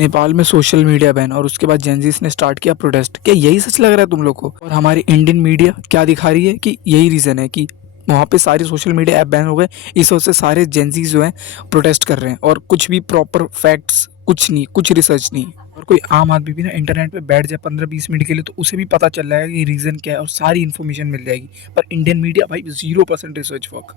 नेपाल में social media ban और उसके बाद जेनजीस ने स्टार्ट किया प्रोटेस्ट। क्या यही सच लग रहा है तुम लोग को? और हमारी इंडियन मीडिया क्या दिखा रही है कि यही रीज़न है कि वहाँ पे सारे सोशल मीडिया ऐप बैन हो गए, इस वजह से सारे जेनजीस जो हैं प्रोटेस्ट कर रहे हैं और कुछ भी प्रॉपर फैक्ट्स कुछ नहीं, कुछ रिसर्च नहीं। और कोई आम आदमी भी ना इंटरनेट पे बैठ जाए 15-20 मिनट के लिए तो उसे भी पता चल जाएगा कि रीज़न क्या है और सारी इन्फॉर्मेशन मिल जाएगी। पर इंडियन मीडिया भाई 0% रिसर्च वर्क।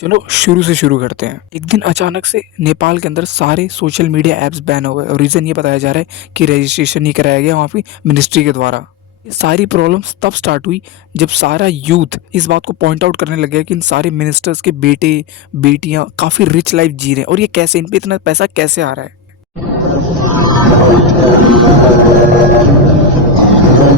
चलो शुरू से शुरू करते हैं। एक दिन अचानक से नेपाल के अंदर सारे सोशल मीडिया ऐप्स बैन हो गए और रीज़न ये बताया जा रहा है कि रजिस्ट्रेशन नहीं कराया गया वहाँ की मिनिस्ट्री के द्वारा। ये सारी प्रॉब्लम्स तब स्टार्ट हुई जब सारा यूथ इस बात को पॉइंट आउट करने लग गया कि इन सारे मिनिस्टर्स के बेटे बेटियाँ काफ़ी रिच लाइफ जी रहे हैं और ये कैसे, इन पे इतना पैसा कैसे आ रहा है।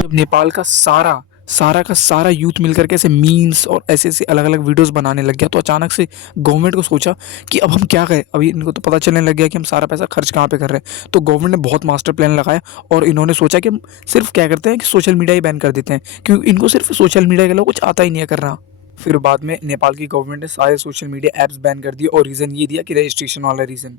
जब नेपाल का सारा का सारा यूथ मिलकर के ऐसे मीम्स और ऐसे ऐसे अलग अलग वीडियोस बनाने लग गया तो अचानक से गवर्नमेंट को सोचा कि अब हम क्या करें। अभी इनको तो पता चलने लग गया कि हम सारा पैसा खर्च कहाँ पे कर रहे हैं, तो गवर्नमेंट ने बहुत मास्टर प्लान लगाया और इन्होंने सोचा कि हम सिर्फ क्या करते हैं कि सोशल मीडिया ही बैन कर देते हैं, क्योंकि इनको सिर्फ सोशल मीडिया के अलावा कुछ आता ही नहीं है करना। फिर बाद में नेपाल की गवर्नमेंट ने सारे सोशल मीडिया ऐप्स बैन कर दिए और रीज़न ये दिया कि रजिस्ट्रेशन वाला रीज़न।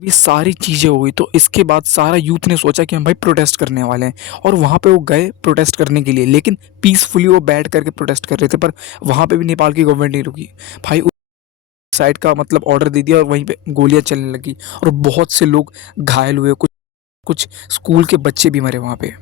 ये सारी चीज़ें हो गई तो इसके बाद सारा यूथ ने सोचा कि हम भाई प्रोटेस्ट करने वाले हैं और वहाँ पे वो गए प्रोटेस्ट करने के लिए, लेकिन पीसफुली वो बैठ करके प्रोटेस्ट कर रहे थे। पर वहाँ पे भी नेपाल की गवर्नमेंट नहीं रुकी भाई, उस साइड का मतलब ऑर्डर दे दिया और वहीं पे गोलियां चलने लगी और बहुत से लोग घायल हुए, कुछ कुछ स्कूल के बच्चे भी मरे वहाँ पे।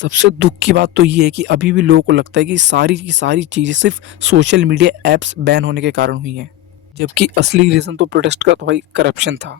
सबसे दुख की बात तो ये है कि अभी भी लोगों को लगता है कि सारी की सारी चीज़ें सिर्फ सोशल मीडिया ऐप्स बैन होने के कारण हुई हैं, जबकि असली रीज़न तो प्रोटेस्ट का तो भाई करप्शन था।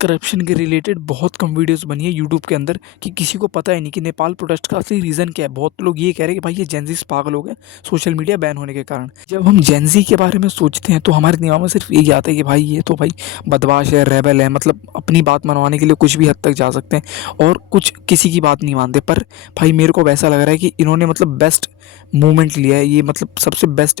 करप्शन के रिलेटेड बहुत कम वीडियोस बनी है यूट्यूब के अंदर कि किसी को पता ही नहीं कि नेपाल प्रोटेस्ट का असली रीज़न क्या है। बहुत लोग ये कह रहे हैं कि भाई ये जेनजीस पागल हो गए सोशल मीडिया बैन होने के कारण। जब हम जेनजी के बारे में सोचते हैं तो हमारे दिमाग में सिर्फ यही आता है कि भाई ये तो भाई बदमाश है, रेबल है, मतलब अपनी बात मनवाने के लिए कुछ भी हद तक जा सकते हैं और कुछ किसी की बात नहीं मानते। पर भाई मेरे को वैसा लग रहा है कि इन्होंने मतलब बेस्ट मूवमेंट लिया है, ये मतलब सबसे बेस्ट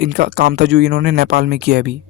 इनका काम था जो इन्होंने नेपाल में किया अभी।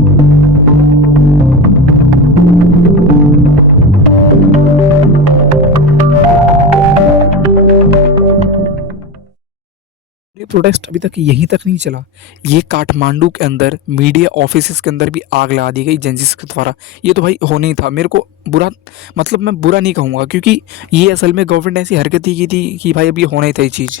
ये प्रोटेस्ट अभी तक यहीं तक नहीं चला, ये काठमांडू के अंदर मीडिया ऑफिसेस के अंदर भी आग लगा दी गई जेनजिस के द्वारा। ये तो भाई होने ही था। मेरे को बुरा, मतलब मैं बुरा नहीं कहूँगा क्योंकि ये असल में गवर्नमेंट ने ऐसी हरकत ही की थी कि भाई अब ये होना ही था ये चीज़।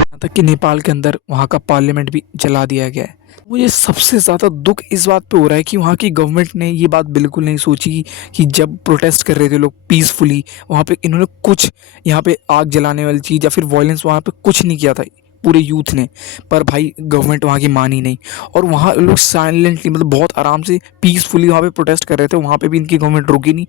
यहाँ तक कि नेपाल के अंदर वहाँ का पार्लियामेंट भी जला दिया गया है। मुझे सबसे ज़्यादा दुख इस बात पे हो रहा है कि वहाँ की गवर्नमेंट ने ये बात बिल्कुल नहीं सोची कि जब प्रोटेस्ट कर रहे थे लोग पीसफुली, वहाँ पे इन्होंने कुछ यहाँ पे आग जलाने वाली चीज़ या फिर वॉयलेंस वहाँ पे कुछ नहीं किया था पूरे यूथ ने। पर भाई गवर्नमेंट वहाँ की मानी नहीं और वहाँ लोग साइलेंटली मतलब बहुत आराम से पीसफुली वहाँ पे प्रोटेस्ट कर रहे थे। वहाँ पे भी इनकी गवर्नमेंट रुकी नहीं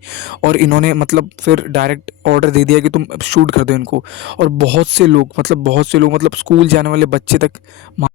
और इन्होंने मतलब फिर डायरेक्ट ऑर्डर दे दिया कि तुम शूट कर दो इनको। और बहुत से लोग मतलब स्कूल जाने वाले बच्चे तक वहाँ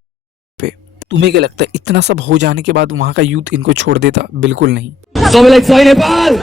पे। तुम्हें क्या लगता है इतना सब हो जाने के बाद वहाँ का यूथ इनको छोड़ देता? बिल्कुल नहीं। सबैलाई जय नेपाल।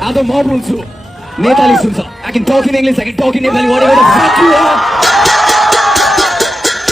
आज म बोल्छु, Nepali सुन्छ। I can talk in English, I can talk in Nepali, whatever the fuck you want.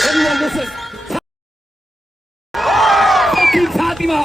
Everyone listen. Fucking छातीमा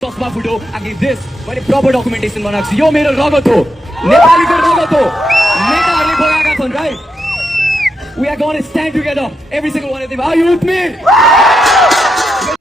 तस्मा फुट्यो। आगे this मैले प्रपर डकुमेन्टेसन बनाएको छु। यो मेरो रगत हो, नेपालीको रगत हो। नेताहरूले बगाएका छन् right. We are going to stand together, every single one of them. Are you with me?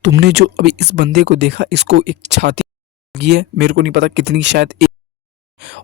तुमने जो अभी इस बंदे को देखा, इसको एक छाती लगी है, मेरे को नहीं पता कितनी, शायद एक,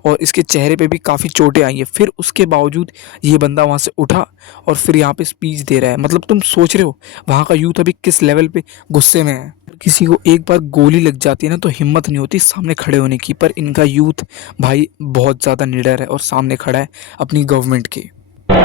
और इसके चेहरे पे भी काफ़ी चोटें आई हैं। फिर उसके बावजूद ये बंदा वहाँ से उठा और फिर यहाँ पे स्पीच दे रहा है। मतलब तुम सोच रहे हो वहाँ का यूथ अभी किस लेवल पे गुस्से में है। किसी को एक बार गोली लग जाती है ना तो हिम्मत नहीं होती सामने खड़े होने की, पर इनका यूथ भाई बहुत ज़्यादा निडर है और सामने खड़ा है अपनी गवर्नमेंट के। नेपाल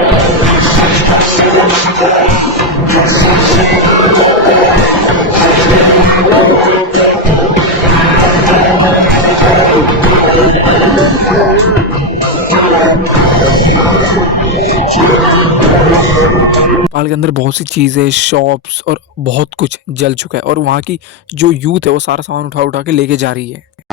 के अंदर बहुत सी चीज़ें, शॉप्स और बहुत कुछ जल चुका है और वहाँ की जो यूथ है वो सारा सामान उठा उठा के लेके जा रही है।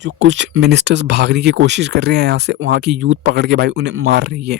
जो कुछ मिनिस्टर्स भागने की कोशिश कर रहे हैं यहाँ से, वहाँ की यूथ पकड़ के भाई उन्हें मार रही है।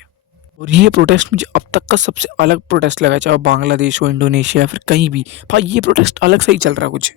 और ये प्रोटेस्ट मुझे अब तक का सबसे अलग प्रोटेस्ट लगा, चाहे बांग्लादेश हो, इंडोनेशिया, फिर कहीं भी भाई ये प्रोटेस्ट अलग से ही चल रहा है कुछ।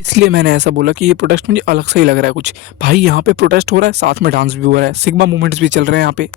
इसलिए मैंने ऐसा बोला कि ये प्रोटेस्ट मुझे अलग से ही लग रहा है कुछ। भाई यहाँ पे प्रोटेस्ट हो रहा है, साथ में डांस भी हो रहा है, सिग्मा मूवमेंट्स भी चल रहे हैं यहाँ पे।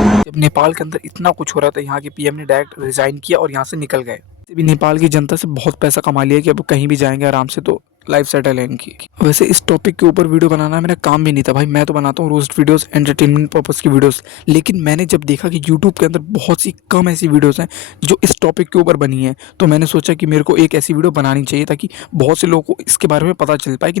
जब नेपाल के अंदर इतना कुछ हो रहा था, यहाँ के पीएम ने डायरेक्ट रिजाइन किया और यहाँ से निकल गए। भी नेपाल की जनता से बहुत पैसा कमा लिया कि अब कहीं भी जाएंगे आराम से, तो लाइफ सेटल है इनकी। वैसे इस टॉपिक के ऊपर वीडियो बनाना मेरा काम भी नहीं था भाई, मैं तो बनाता हूँ रोस्ट वीडियोस, एंटरटेनमेंट पर्पस की वीडियोस। लेकिन मैंने जब देखा कि यूट्यूब के अंदर बहुत सी कम ऐसी वीडियोस हैं जो इस टॉपिक के ऊपर बनी हैं, तो मैंने सोचा कि मेरे को एक ऐसी वीडियो बनानी चाहिए ताकि बहुत से लोगों को इसके बारे में पता चल पाए कि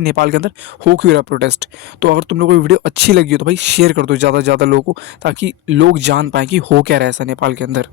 नेपाल के अंदर हो क्यों रहा प्रोटेस्ट। तो अगर तुम लोगों को वीडियो अच्छी लगी हो तो भाई शेयर कर दो ज़्यादा से ज़्यादा लोगों को, ताकि लोग जान पाएँ कि हो क्या रहा है ऐसा नेपाल के अंदर।